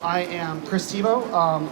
I am Chris Tebow.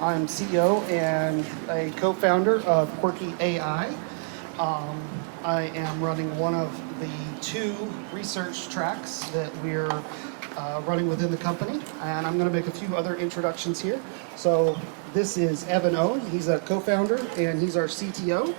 I'm CEO and a co-founder of QWERKY AI. I am running one of the two research tracks that we're running within the company, and I'm going to make a few other introductions here. So this is Evan Owen. He's a co-founder and he's our CTO.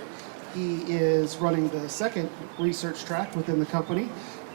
He is running the second research track within the company.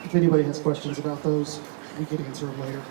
If anybody has questions about those, we can answer them later.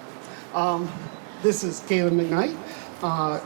This is Kaylin McKnight.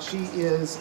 She is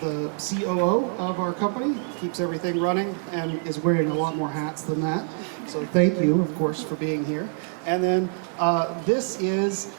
the COO of our company, keeps everything running, and is wearing a lot more hats than that. So thank you, of course, for being here. And then this is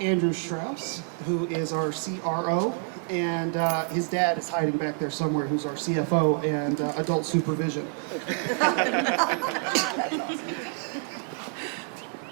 Andrew Strauss, who is our CRO, and his dad is hiding back there somewhere, who's our CFO and adult supervision.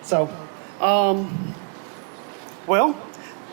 So,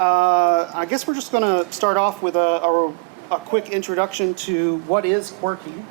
I guess we're just going to start off with a quick introduction to what is QWERKY.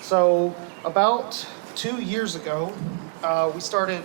So about 2 years ago, we started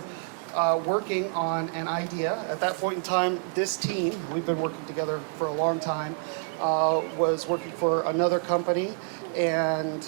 working on an idea. At that point in time, this team, we've been working together for a long time, was working for another company, and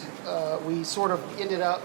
we sort of ended up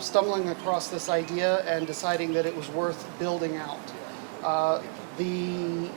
stumbling across this idea and deciding that it was worth building out. The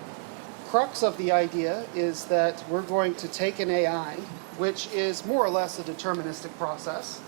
crux of the idea is that we're going to take an AI, which is more or less a deterministic process,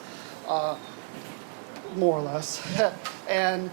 more or less, and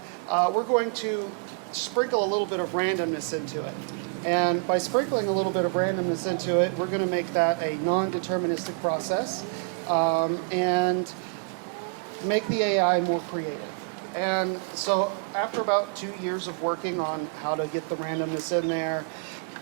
we're going to sprinkle a little bit of randomness into it. And by sprinkling a little bit of randomness into it, we're going to make that a non-deterministic process and make the AI more creative. And so after about 2 years of working on how to get the randomness in there,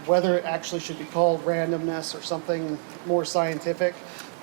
whether it actually should be called randomness or something more scientific,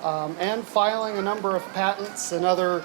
and filing a number of patents and other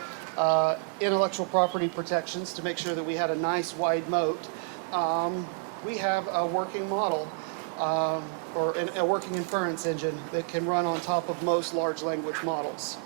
intellectual property protections to make sure that we had a nice wide moat, we have a working model or a working inference engine that can run on top of most large language models.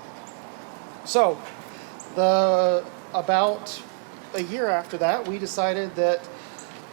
So about a year after that, we decided that,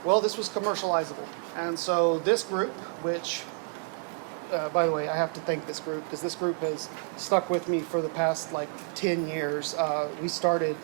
well, this was commercializable. And so this group, which, by the way, I have to thank this group because this group has stuck with me for the past 10 years. We started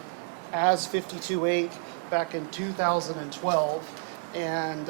as 52 Inc. back in 2012 and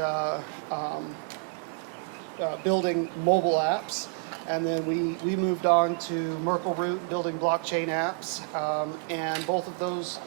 building mobile apps. And then we moved on to Merkle Root, building blockchain apps. And both of those,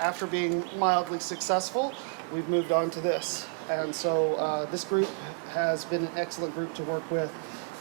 after being mildly successful, we've moved on to this. And so this group has been an excellent group to work with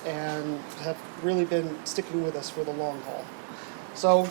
and have really been sticking with us for the long haul. So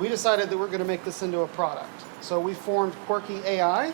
we decided that we're going to make this into a product. So we formed QWERKY AI.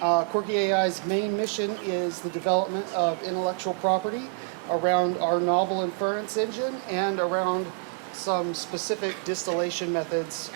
QWERKY AI's main mission is the development of intellectual property around our novel inference engine and around some specific distillation methods,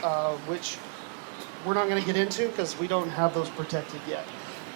which we're not going to get into because we don't have those protected yet.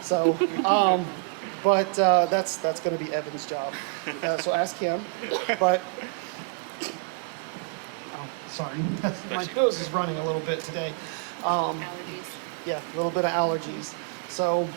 So, but that's going to be Evan's job. So ask him. But, oh, sorry, my nose is running a little bit today. Allergies. Yeah, a little bit of allergies. So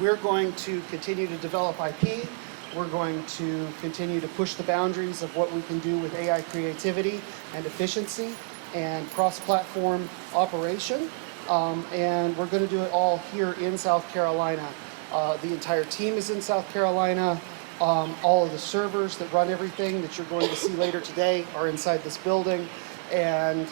we're going to continue to develop IP. We're going to continue to push the boundaries of what we can do with AI creativity and efficiency and cross-platform operation. And we're going to do it all here in South Carolina. The entire team is in South Carolina. All of the servers that run everything that you're going to see later today are inside this building. And,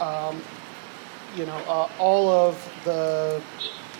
all of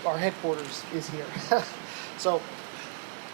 our headquarters is here. So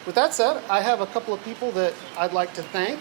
with that said, I have a couple of people that I'd like to thank.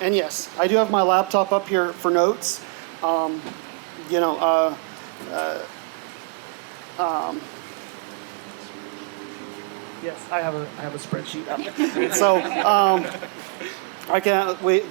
And yes, I do have my laptop up here for notes. Yes, I have a spreadsheet up. So I can't. We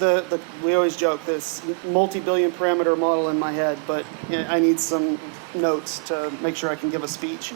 always joke this multi-billion parameter model in my head, but I need some notes to make sure I can give a speech.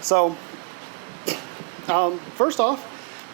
So first off,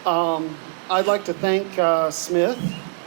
I'd like to thank Smith,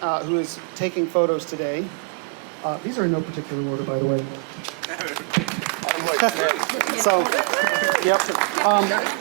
who is taking photos today. These are in no particular order, by the way. So, yep.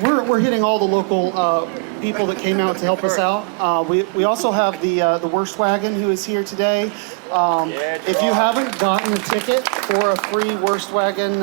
We're hitting all the local people that came out to help us out. We also have the Worst Wagon who is here today. If you haven't gotten a ticket for a free Worst Wagon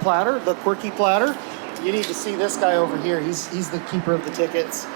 platter, the QWERKY platter, you need to see this guy over here. He's the keeper of the tickets.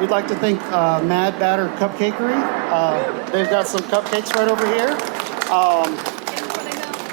We'd like to thank Mad Batter Cupcakery. They've got some cupcakes right over here.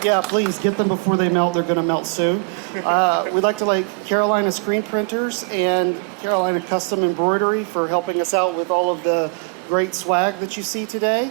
Yeah, please get them before they melt. They're going to melt soon. We'd like to thank Carolina Screen Printers and Carolina Custom Embroidery for helping us out with all of the great swag that you see today.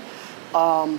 I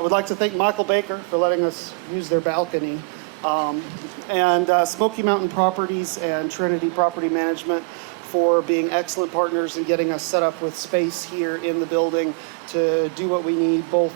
would like to thank Michael Baker for letting us use their balcony. And Smoky Mountain Properties and Trinity Property Management for being excellent partners and getting us set up with space here in the building to do what we need, both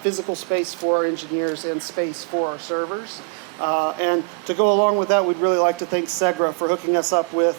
physical space for our engineers and space for our servers. And to go along with that, we'd really like to thank Segra for hooking us up with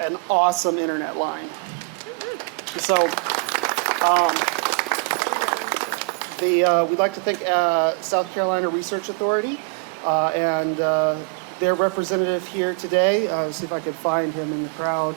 an awesome internet line. So we'd like to thank South Carolina Research Authority and their representative here today. See if I could find him in the crowd.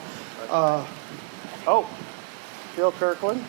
Bill Kirkland.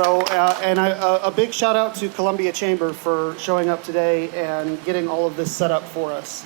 And a big shout out to Columbia Chamber for showing up today and getting all of this set up for us.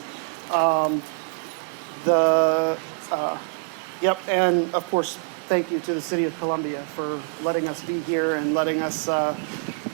And of course, thank you to the City of Columbia for letting us be here and letting us,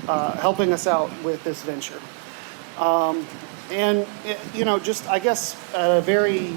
helping us out with this venture. Just I guess at a very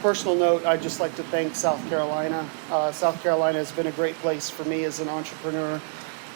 personal note, I'd just like to thank South Carolina. South Carolina has been a great place for me as an entrepreneur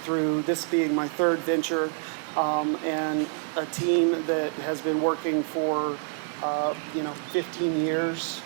through this being my third venture, and a team that has been working for 15 years.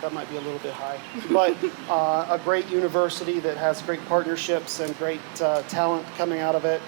That might be a little bit high, but a great university that has great partnerships and great talent coming out of it.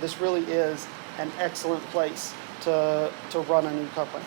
This really is an excellent place to run a new company.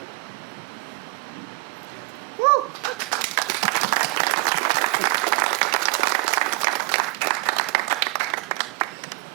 Woo!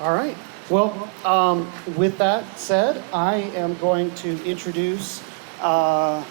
All right. Well, with that said, I am going to introduce the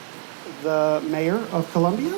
mayor of Columbia,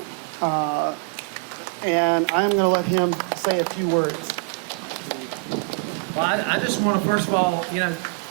and I'm going to let him say a few words. Well, I just want to, first of all,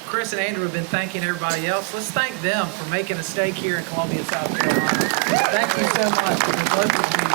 Chris and Andrew have been thanking everybody else. Let's thank them for making a stake here in Columbia, South Carolina. Thank you so much, because both of you,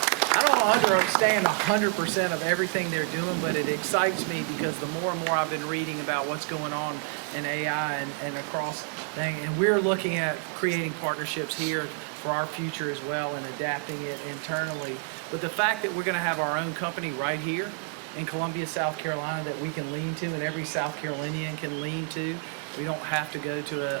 I don't understand 100% of everything they're doing, but it excites me because the more and more I've been reading about what's going on in AI and across things, and we're looking at creating partnerships here for our future as well and adapting it internally. But the fact that we're going to have our own company right here in Columbia, South Carolina, that we can lean to and every South Carolinian can lean to. We don't have to go to a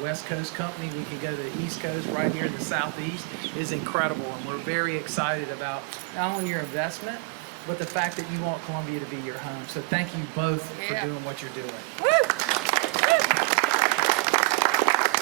West Coast company. We can go to the East Coast right here in the Southeast is incredible. And we're very excited about not only your investment, but the fact that you want Columbia to be your home. So thank you both for doing what you're doing.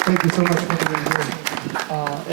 Thank you so much for being here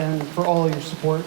and for all your support.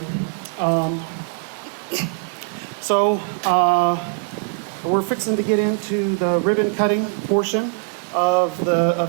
We're fixing to get into the ribbon cutting portion of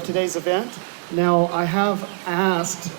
today's event. Now, I have asked,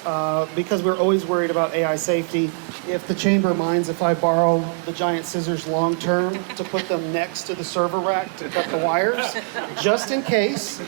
because we're always worried about AI safety, if the chamber minds if I borrow the giant scissors long term to put them next to the server rack to cut the wires, just in case.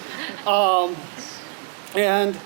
And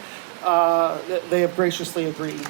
they have graciously agreed.